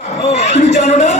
তুমি জানো না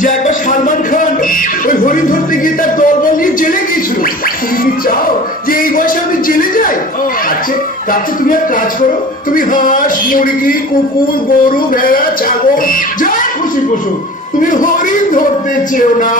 যে একবার সালমান খান ওই হরিণ ধরতে গিয়ে তার দলবল নিয়ে জেলে গিয়েছিল। তুমি কি চাও যে এই বয়সে আমি জেলে যাই? আচ্ছা তাতে তুমি এক কাজ করো, তুমি হাঁস মুরগি কুকুর গরু ভেড়া ছাগল যা খুশি পশু তুমি হরিণ ধরতে চেও না।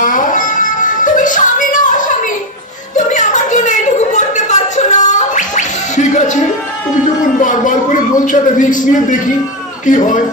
তুমি স্বামী না অস্বামী? তুমি আমার জন্য এটুকু করতে পারছো না? ঠিক আছে, তুমি যখন বারবার করে বলছো একটা রিস্ক নিয়ে দেখি কি হয়।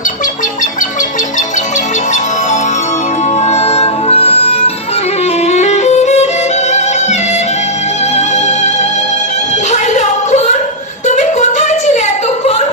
ভাই লক্ষণ, তুমি কোথায় ছিলে এতক্ষণ?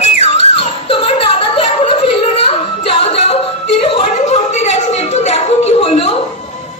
তোমার দাদা তো এখনো ফিরলো না। যাও যাও, তিনি হরিণ ধরতে গেছেন, একটু দেখো কি হলো।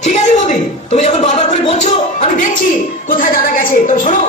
ঠিক আছে বৌদি, তুমি যখন বারবার করে বলছো আমি দেখছি কোথায় দাদা গেছে। তো শোনো,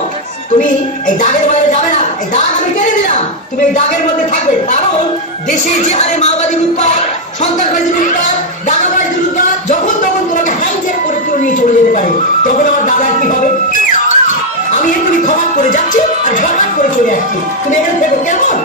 তুমি এই দাগের বাইরে যাবে না, এই দাগ আমি টেনে দিলাম, তুমি এই দাগের মধ্যে থাকবে। কারণ দেশে যে হারে মাওবাদী উৎপাত, সন্ত্রাসবাদীর উৎপাত, ডাকাতবাদীর উৎপাত, যখন তখন তোমাকে হাইজ্যাক করে কেউ নিয়ে চলে যেতে পারে, তখন আমার দাদার কি হবে? আমি এমনি খবর করে যাচ্ছি আর ঝটপট করে চলে আসছি, তুমি এখানে থেকো কেমন?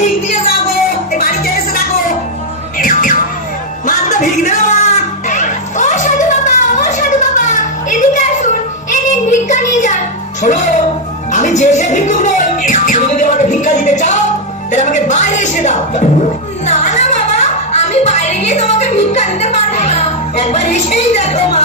ভিক দিয়ে যাবো, এই বাড়িতে এসে রাখো। মাছটা ভিক দেবো মা। ও সাধু বাবা, ও সাধু বাবা, এদিকে আসুন, এই নিন ভিক্ষা নিয়ে যান। শোনো, আমি যে সে ভিক্ষুক নই। তুমি যদি আমাকে ভিক্ষা দিতে চাও তাহলে আমাকে বাইরে এসে দাও। না না বাবা, আমি বাইরে গিয়ে তোমাকে ভিক্ষা দিতে পারবো না। একবার এসেই দেখো মা।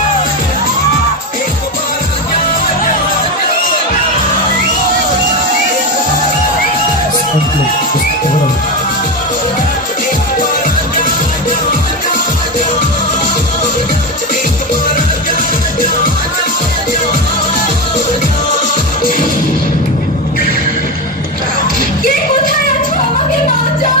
কে কোথায় আছো? আমাকে বাঁচাও।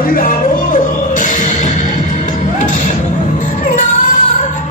আমি রাবো। না,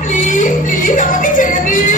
প্লিজ প্লিজ আমাকে ছেড়ে দিন।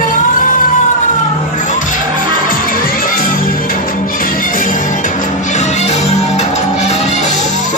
না।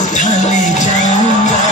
उठाने जाऊंगा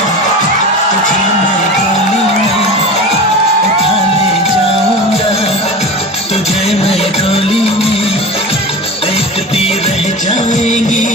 तुझे मैं डोली में, उठाने जाऊंगा तुझे मैं डोली में, देखती रह जाएंगी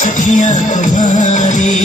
सखियां तुम्हारी।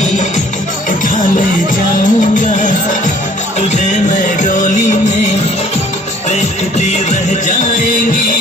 उठाने जाऊंगा तुझे मैं डोली में, देखती रह जाएंगी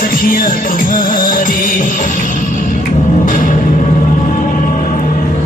सखियां तुम्हारी।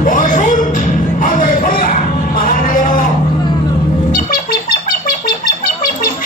বসুন, আমাকে খোলা।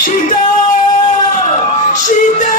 সীতা, সীতা,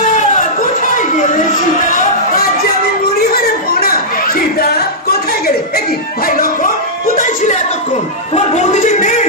কোথায় গেলে সীতা? আজ যে আমি মুড়ি হারে পোনা। সীতা কোথায় গেলে? একই ভাই লক্ষণ, কোথায় ছিলে এতক্ষণ? তোমার বৌদি যে নেই।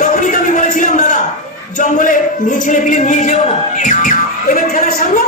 তখনই তো আমি বলেছিলাম দাদা, জঙ্গলে মেয়ে ছেলে পিলে নিয়ে যেও না। এবার খেলা সামনে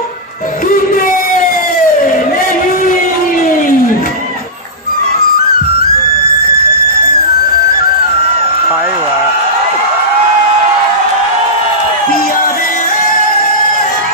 पिया रे,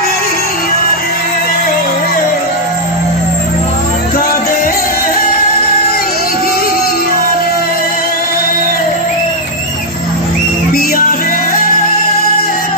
पिया रे, कादे हिया रे, पिया रे,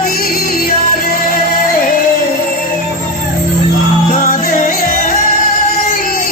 पिया रे, कादे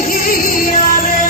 हिया रे।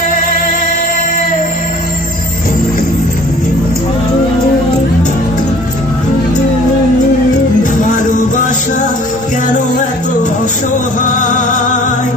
ভালোবাসা কেন এত অসহায়,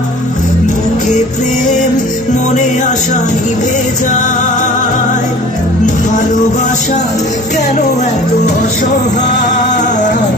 মুখে প্রেম মনে আশা নিভে যায়। ভালোবাসা কেন এত অসহায়,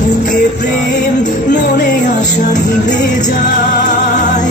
মুখে প্রেম মনে আশা নিভে যায়।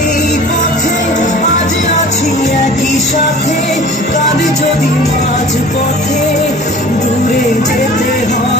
এই পথে আজ আছি একই সাথে, কাল যদি মাঝ পথে দূরে যেতে হয়।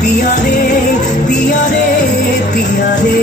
पिया रे पिया रे पिया रे।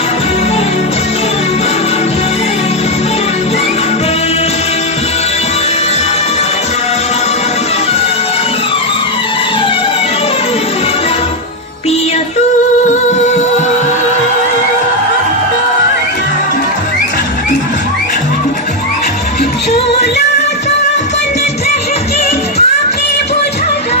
बोला तो अपन बहके आके बुझाना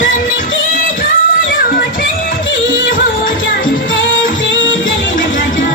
तन की गालों ठंडी हो जाए ऐसे गले लगा जा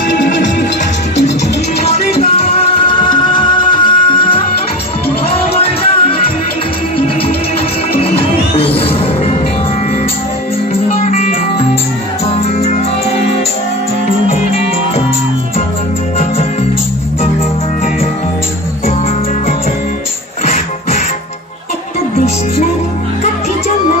একটা দেশলাই কাঠি চলো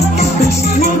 একটা দেশলাই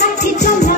কাঠি চলো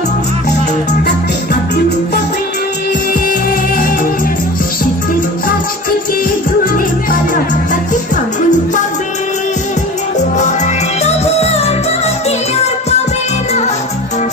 তাতে আগুন পাবে শীতের কাছ থেকে ঘুরে পালা তাতে আগুন পাবে তবু আমাকে আর পাবে না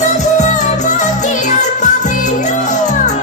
তবু আমাকে আর পাবে না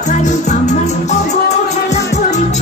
কারণ আমার অবহেলা করেছ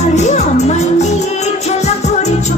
আরে আমায় নিয়ে খেলা করেছ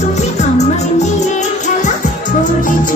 তুমি আমায় নিয়ে খেলা করেছ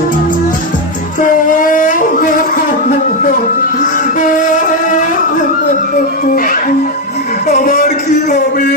আমার কি হবে?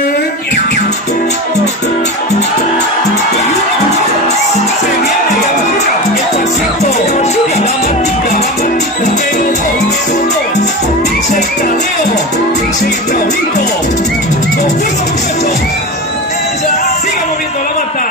Siga moviendo la mata.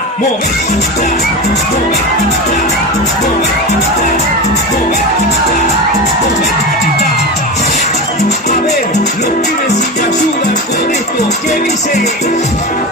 A ver, los pibes si me ayudan con esto. ¿Qué dice?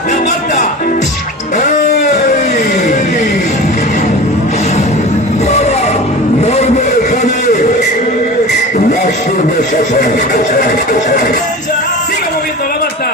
La mata. এই! বাবা, মরবে এখানে। লাশ করবে শেষে। Siga moviendo la mata.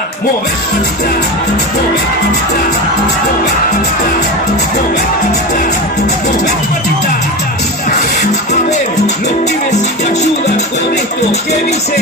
A ver, los pibes si me ayudan con esto. ¿Qué dice?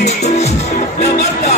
La mata.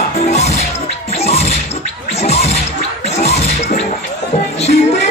শীতে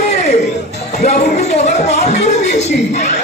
রাবণকে পদার পার করে দিয়েছি।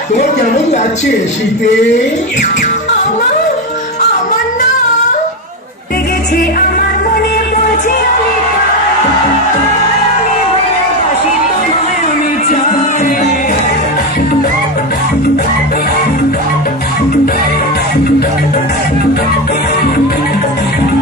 তোমার কেমন লাগছে শীতে? আমার না লেগেছে আমার মনে বলছে আমি ভালোবাসি তোমায় আমি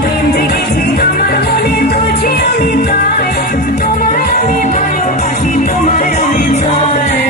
প্রেম জেগেছে আমার মনে বলছে আমি তাই তোমায় আমি ভালোবাসি তোমায় আমি চাই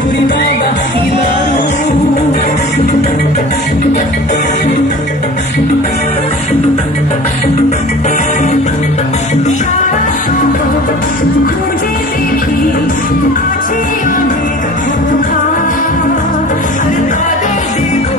পুরি বাবা কি দারুণ খুঁজে দেখি আছে অনেক ধোঁকা আর তাদের দেখো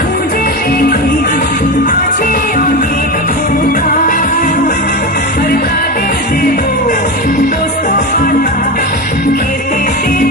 খুঁজে দেখি আছে অনেক ধোঁকা আর তাদের দেখো দোস্ত পাতা খেতে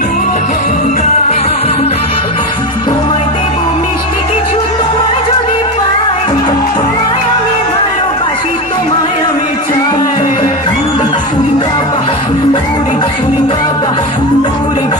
দেবো ধোঁকা তোমায় দেবো মিষ্টি কিছু তোমায় যদি পাই তোমায় আমি ভালোবাসি তোমায় আমি চাই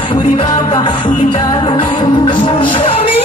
পুরি বাবা কি দারুণ স্বামী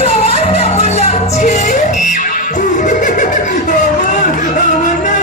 তোমার কেমন লাগছে আমার না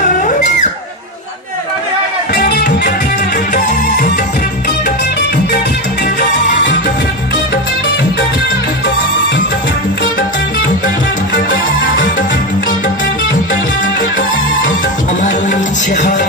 আমারও ইচ্ছে হয়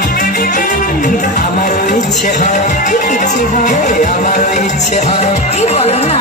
আমারও ইচ্ছে হয় কি ইচ্ছে হয় আমারও ইচ্ছে হয় কি বলো না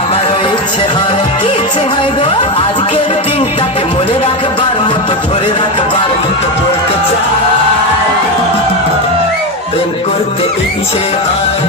আমারও ইচ্ছে হয় কি ইচ্ছে হয় গো আজকের দিনটাকে মনে রাখবার মতো ধরে রাখবার মতো করতে চাই প্রেম করতে ইচ্ছে হয়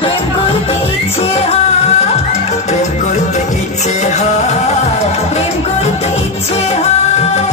প্রেম করতে ইচ্ছে হয় প্রেম করতে ইচ্ছে হয় প্রেম করতে ইচ্ছে হয়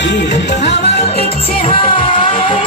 কি আমার ইচ্ছে হয়,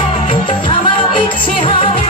আমার ইচ্ছে হয়।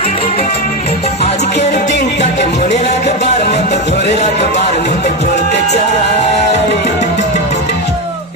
আজকের দিনটাকে মনে রাখবার মতো ধরে রাখবার মতো করতে চাই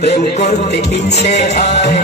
প্রেম করতে ইচ্ছে হয়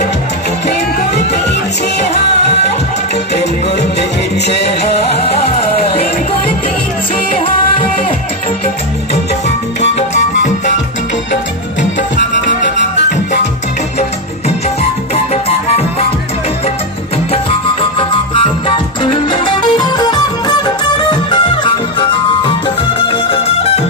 প্রেম করতে ইচ্ছে হয়, প্রেম করতে ইচ্ছে হয় প্রেম করতে ইচ্ছে হয়।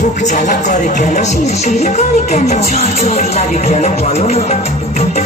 বুক জ্বালা করে কেন শিরশির করে কেন? চোখ লাগে কেন বলো না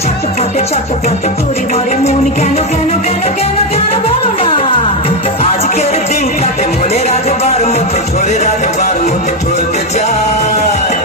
চটপটে করে মরে মন কেন কেন কেন কেন কেন বলো না? আজকের দিনটাকে মনে রাখবার মতো ধরে রাখবার মতো করতে চাই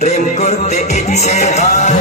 প্রেম করতে ইচ্ছে হয়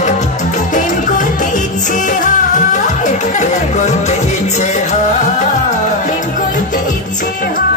প্রেম করতে ইচ্ছে হয়, প্রেম করতে ইচ্ছে হয় প্রেম করতে ইচ্ছে হয়।